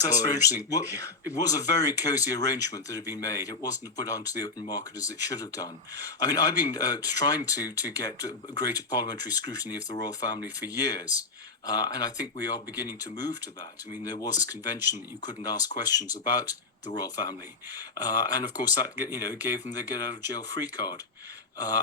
That's very interesting. Well, it was a very cozy arrangement that had been made. It wasn't put onto the open market as it should have done. I mean, I've been trying to get greater parliamentary scrutiny of the royal family for years. And I think we are beginning to move to that. I mean, there was this convention that you couldn't ask questions about the royal family. And of course, that gave them the get out of jail free card.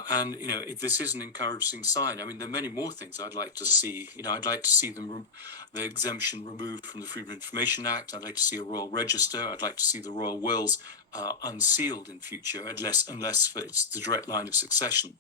And this is an encouraging sign. I mean, there are many more things I'd like to see. I'd like to see the exemption removed from the Freedom of Information Act. I'd like to see a royal register. I'd like to see the royal wills unsealed in future, unless it's the direct line of succession.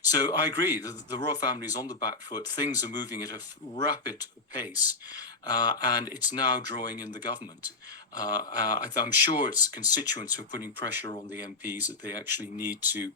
So I agree. The royal family is on the back foot. Things are moving at a rapid pace, and it's now drawing in the government. I'm sure it's constituents who are putting pressure on the MPs that they actually need to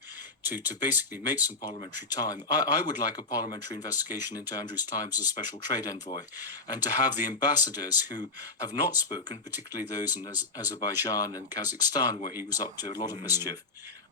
basically make some parliamentary time. I would like a parliamentary investigation into Andrew's time as a special trade envoy, and to have the ambassadors who have not spoken, particularly those in Azerbaijan and Kazakhstan, where he was up to a lot of mischief,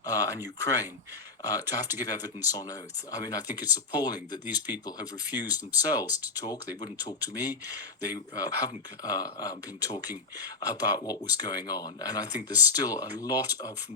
and Ukraine, to have to give evidence on oath. I mean, I think it's appalling that these people have refused themselves to talk. They wouldn't talk to me. They haven't been talking about what was going on. And I think there's still a lot of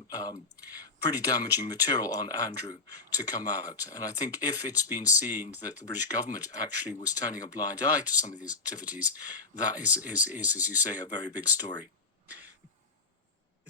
pretty damaging material on Andrew to come out. And I think if it's been seen that the British government actually was turning a blind eye to some of these activities, that is as you say, a very big story.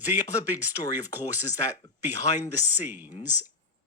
The other big story, of course, is that behind the scenes,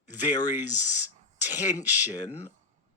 there is tension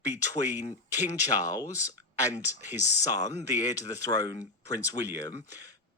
between King Charles and his son, the heir to the throne, Prince William,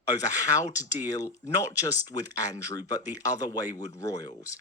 over how to deal not just with Andrew, but the other wayward royals.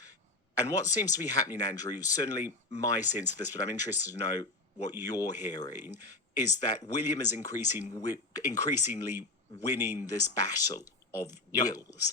And what seems to be happening, Andrew, certainly my sense of this, but I'm interested to know what you're hearing, is that William is increasingly winning this battle of wills.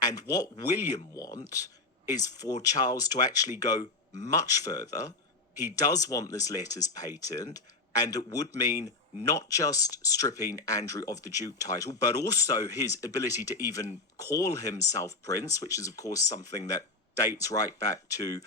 And what William wants is for Charles to actually go much further. He does want this letters patent, and it would mean not just stripping Andrew of the Duke title, but also his ability to even call himself Prince, which is, of course, something that dates right back to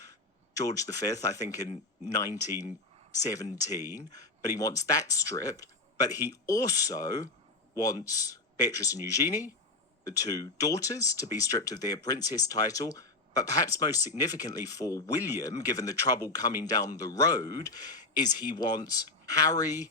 George V, I think in 1917. But he wants that stripped. But he also wants Beatrice and Eugenie, the two daughters, to be stripped of their princess title. But perhaps most significantly for William, given the trouble coming down the road, is he wants Harry,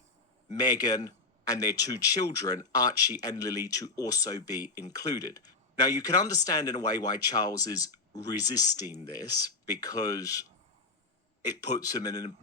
Meghan, and their two children, Archie and Lily, to also be included. Now, you can understand in a way why Charles is resisting this, because it puts him in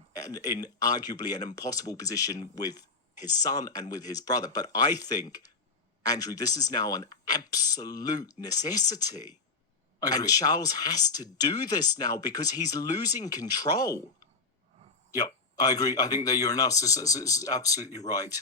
arguably an impossible position with his son and with his brother. But I think, Andrew, this is now an absolute necessity. And Charles has to do this now because he's losing control. Yep, I agree. I think that your analysis is absolutely right.